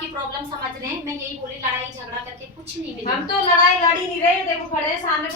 आपकी प्रॉब्लम समझ रहे हैं। मैं यही बोली, लड़ाई झगड़ा करके कुछ नहीं मिलेगा। हम तो लड़ाई लड़ी नहीं रहे, देखो खड़े सामने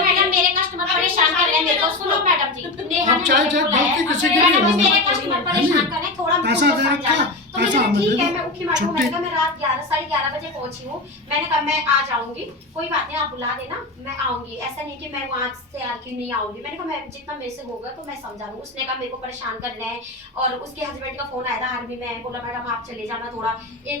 मेरे कस्टमर परेशान कर रहे हैं, मेरे को सुनो मैडम जी, नेहा ने चाहे मुझे बुलाया, गलती किसी की नहीं मेरे होगी। कस्टमर परेशान कर रहे हैं, थोड़ा पैसा मुझको दे रखा, समझाना। तो मैंने पैसा कहा हमें ठीक दे है, दो। मैं उखी मारू, मैंने कहा मैं रात 11 साढ़े 11 बजे पहुंची हूँ, मैंने कहा मैं आ जाऊंगी, कोई बात नहीं आप बुला देना, मैं आऊंगी, ऐसा नहीं कि मैं वहाँ से आके नहीं आऊंगी। मैंने कहा मैं जितना मेरे से होगा तो मैं समझा दूंगी। उसने कहा मेरे को परेशान कर रहे हैं, और उसके हस्बैंड का फोन आया था आर्मी में, बोला मैडम आप चले जाना, थोड़ा एक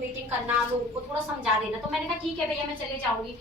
मीटिंग करना, लोगों को थोड़ा समझा देना। तो मैंने कहा ठीक है भैया मैं चले जाऊंगी।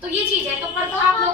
तो ये चीज है, तो पर तो आप लोग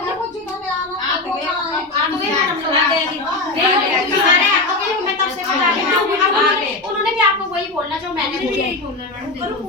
उन्होंने भी आपको वही बोलना जो मैंने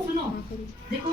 सुनो, देखो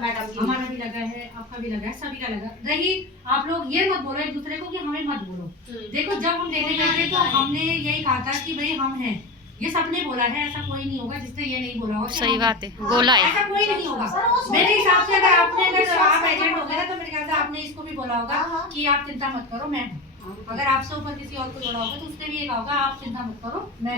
मैडम हमारा भी लगा है, आपका भी लगा है, सभी का लगा रही। आप लोग ये मत बोलो एक दूसरे को कि हमें मत बोलो। देखो जब हम लेने गए थे तो हमने यही कहा था कि भाई हम हैं, ये सबने बोला है, ऐसा कोई नहीं होगा जिसने ये नहीं बोला होगा। सही बात है, बोला है, ऐसा कोई नहीं होगा। मेरे हिसाब से अगर आपने आप एजेंट हो गए ना, तो मेरे ख्याल से आपने इसको भी बोला होगा कि आप चिंता मत करो मैं हूं। अगर आपसे ऊपर किसी और को बोला होगा तो उसने भी ये कहा होगा आप चिंता मत करो मैं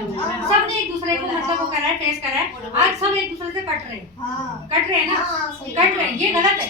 हूं। सबने एक दूसरे को मतलब वो करा है, फेस करा है। आज सब एक दूसरे से कट रहे हैं ना, कट रहे हैं, ये गलत है,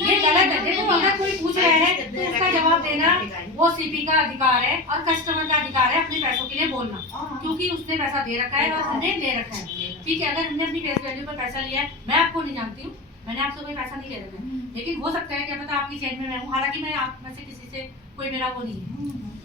ये गलत है। देखो अगर कोई पूछ रहा है तो उसका जवाब देना वो सीपी का अधिकार है और कस्टमर का अधिकार है अपने पैसों के लिए बोलना, क्योंकि उसने पैसा दे रखा है और हमने ले रखा है। ठीक है, अगर हमने अपनी फेस वैल्यू पर पैसा लिया है, मैं आपको नहीं जानती हूँ, मैंने आपसे कोई पैसा नहीं ले रखा है, लेकिन हो सकता है क्या पता आपकी चेन में मैं हूँ। हालांकि मैं आप में से किसी से कोई मेरा वो नहीं है,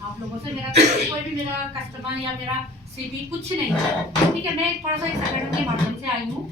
आप लोगों से मेरा कोई भी मेरा कस्टमर या मेरा सीपी कुछ नहीं है। ठीक है, मैं थोड़ा सा इस संगठन के माध्यम से आई हूँ।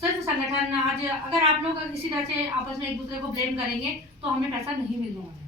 सिर्फ संगठन आज अगर आप लोग इसी तरह से आपस में एक दूसरे को ब्लेम करेंगे तो हमें पैसा नहीं मिलने वाला है।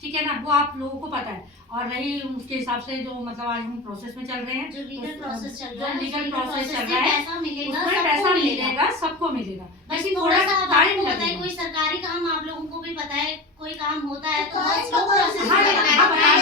ठीक है ना, वो आप लोगों को पता है। और रही उसके हिसाब से जो मतलब आज हम प्रोसेस में चल रहे हैं, जो लीगल प्रोसेस चल जो रहा है, लीगल प्रोसेस चल रहा है पैसा मिलेगा, उसमें पैसा मिलेगा, सबको मिलेगा। बस लेकिन थोड़ा सा टाइम आपको पता है, लगेगा। कोई सरकारी काम आप लोगों को भी पता है, कोई काम होता है तो बहुत स्लो हाँ, प्रोसेस हाँ, होता है। हाँ, हाँ,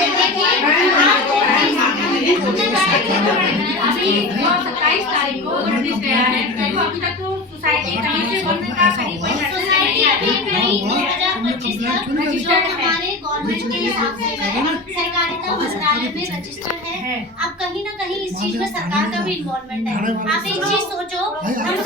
अभी 27 तारीख को नोटिस गया है, तो अभी तक तो सोसाइटी कहीं से बंद का कहीं कोई मैसेज नहीं आया। 2025 तक जो हमारे गवर्नमेंट के हिसाब से सहकारिता मंत्रालय में रजिस्टर्ड है। अब कहीं ना कहीं इस चीज में सरकार का भी इन्वॉल्वमेंट है। आप एक चीज सोचो, हम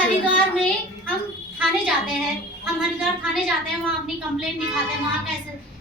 हरिद्वार में हम थाने जाते हैं, वहाँ अपनी कंप्लेंट दिखाते हैं, वहाँ का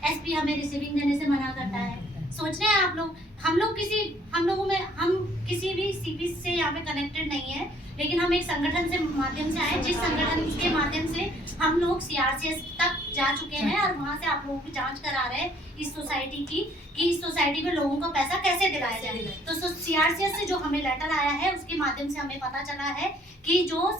एसपी हमें रिसीविंग देने से मना करता है। सोच रहे हैं आप लोग, हम किसी भी सीपी से यहाँ पे कनेक्टेड नहीं है, लेकिन हम एक संगठन से माध्यम से आए, जिस संगठन के माध्यम से हम लोग सीआरसीएस तक जा चुके हैं और वहाँ से आप लोगों की जांच करा रहे हैं इस सोसाइटी की कि इस सोसाइटी में लोगों को पैसा कैसे दिलाया जाए। तो सीआरसीएस से जो हमें लेटर आया है उसके माध्यम से हमें पता चला है कि जो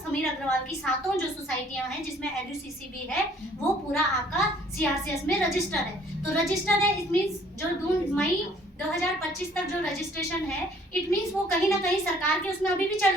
समीर अग्रवाल की 7 जो सोसाइटियां हैं जिसमें LUCCB है वो पूरा आपका सीआरसीएस में रजिस्टर है। तो रजिस्टर है, इट मीन्स जो 2 मई 2025 तक जो रजिस्ट्रेशन है, इट मीन्स वो कहीं ना कहीं सरकार के उसमें अभी भी चल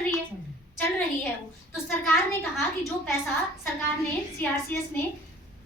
रही है वो। तो सरकार ने कहा कि जो पैसा सरकार ने सीआरसीएस ने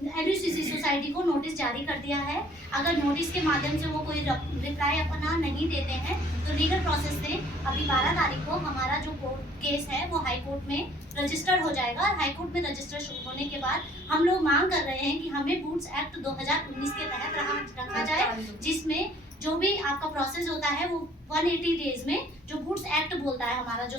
LUCC सोसाइटी को नोटिस जारी कर दिया है, अगर नोटिस के माध्यम से वो कोई रिप्लाई अपना नहीं देते हैं तो लीगल प्रोसेस से अभी 12 तारीख को हमारा जो कोर्ट केस है वो हाई कोर्ट में रजिस्टर्ड हो जाएगा। हाई कोर्ट में रजिस्टर होने के बाद हम लोग मांग कर रहे हैं कि हमें गुड्स एक्ट 2019 के तहत रखा जाए, जिसमें जो भी आपका प्रोसेस होता है वो 180 डेज में, जो गुड्स एक्ट बोलता है, हमारा जो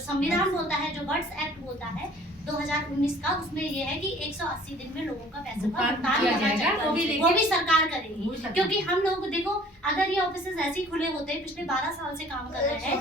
संविधान बोलता है, जो वर्ड्स एक्ट बोलता है 2019 का, उसमें ये है कि 180 दिन में लोगों का पैसा का भुगतान होना चाहिए, वो भी सरकार करेगी। क्योंकि हम लोग देखो, अगर ये ऑफिसेज ऐसे ही खुले होते, पिछले 12 साल से काम कर रहे हैं,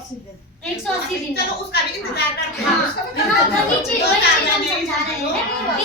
180 दिन, चलो उसका भी इंतजार करते हैं। वही चीज हम समझा रहे हैं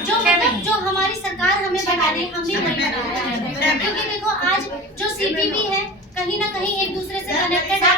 कि जो हमारी सरकार हमें बता रही है, हम भी वही बता रहे हैं। क्योंकि देखो आज जो सीपीबी है कहीं ना कहीं एक दूसरे से कनेक्टेड है,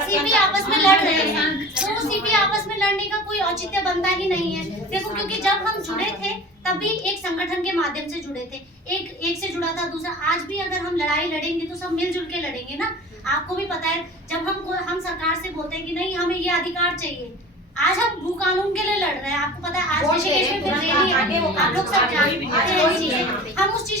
सीपी आपस में लड़ रहे हैं, तो सीपी आपस में लड़ने का कोई औचित्य बनता ही नहीं है। देखो, क्योंकि जब हम जुड़े थे तभी एक संगठन के माध्यम से जुड़े थे, एक से जुड़ा था दूसरा। आज भी अगर हम लड़ाई लड़ेंगे तो सब मिलजुल के लड़ेंगे ना। आपको भी पता है, जब हम सरकार से बोलते हैं कि नहीं हमें ये अधिकार चाहिए, आज हम भू कानून के लिए लड़ रहे हैं। आपको पता है आज ऋषिकेश में फिर रैली है, आप लोग सब जानते हैं, हम उस चीज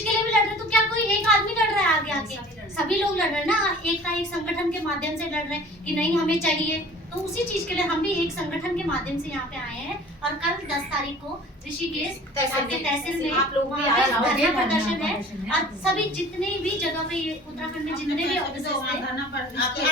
के लिए भी लड़ रहे हैं। तो क्या कोई एक आदमी लड़ रहा है आगे के सभी लोग लड़ रहे हैं ना, एक का एक संगठन के माध्यम से लड़ रहे हैं कि नहीं हमें चाहिए। तो उसी चीज के लिए हम भी एक संगठन के माध्यम से यहाँ पे आए हैं और कल 10 तारीख को ऋषिकेश आपके तहसील में आप लोग भी वहाँ पे आए, धरना प्रदर्शन है और सभी जितने भी जगह पे ये उत्तराखंड में जितने भी ऑफिसर्स हैं नहीं जबरदस्ती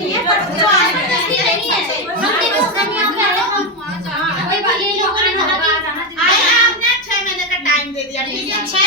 नहीं है, पर जो जबरदस्ती नहीं है, हम देखो हम यहाँ पे आए हम देखो ये लोगों ने कहा कि आया आपने 6 महीने का टाइम दे दिया, ठीक है? 6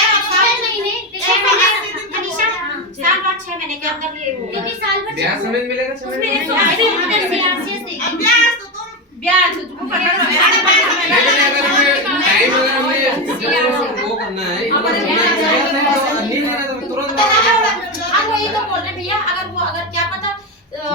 महीने साल बाद 6 महीने के अंदर ये होगा। क्योंकि साल भर ब्याज समझ मिलेगा उसमें 180 सीआरसीएस देगी। अब ब्याज तो तुम ब्याज लेकिन अगर हमें टाइम अगर हमें वो करना है तो नहीं लेना तो तुरंत हम वही तो बोल रहे भैया, अगर क्या पता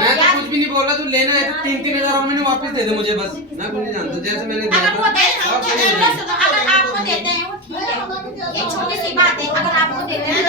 मैं तो कुछ भी नहीं बोल रहा, तू लेना है तो 3-3 हजार महीने वापस दे दे मुझे बस, मैं कुछ नहीं जानता जैसे मैंने दिया अगर वो दे था। अगर आपको देते हैं वो ठीक है, ये छोटी सी बात है। अगर आपको देते हैं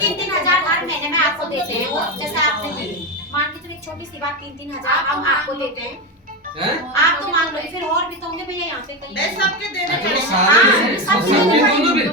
3-3 हजार हर महीने में आपको देते हैं, जैसे आपने मान के चलो एक छोटी सी बात 3-3 हजार हम आपको देते हैं, हैं? आप तो मान लो, फिर और भी तो होंगे भैया यहाँ पे कहीं। दे सबके देने अच्छा, पड़ेंगे। सारे सबके दोनों भी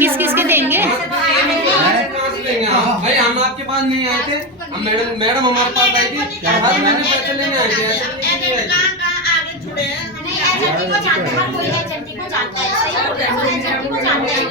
किस किस के देंगे? कहाँ से देंगे आप? भाई हम आपके पास नहीं आए थे, हम मैडम हमारे पास आई थी, हर महीने पैसे लेने आए थे, ऐसे नहीं आए थे। कहाँ आगे जुड़े हैं हम नहीं, एजेंटी को जानते हैं, हर कोई एजेंटी को जानता है, सही बोल रहे हो, एजेंटी को जानते हैं।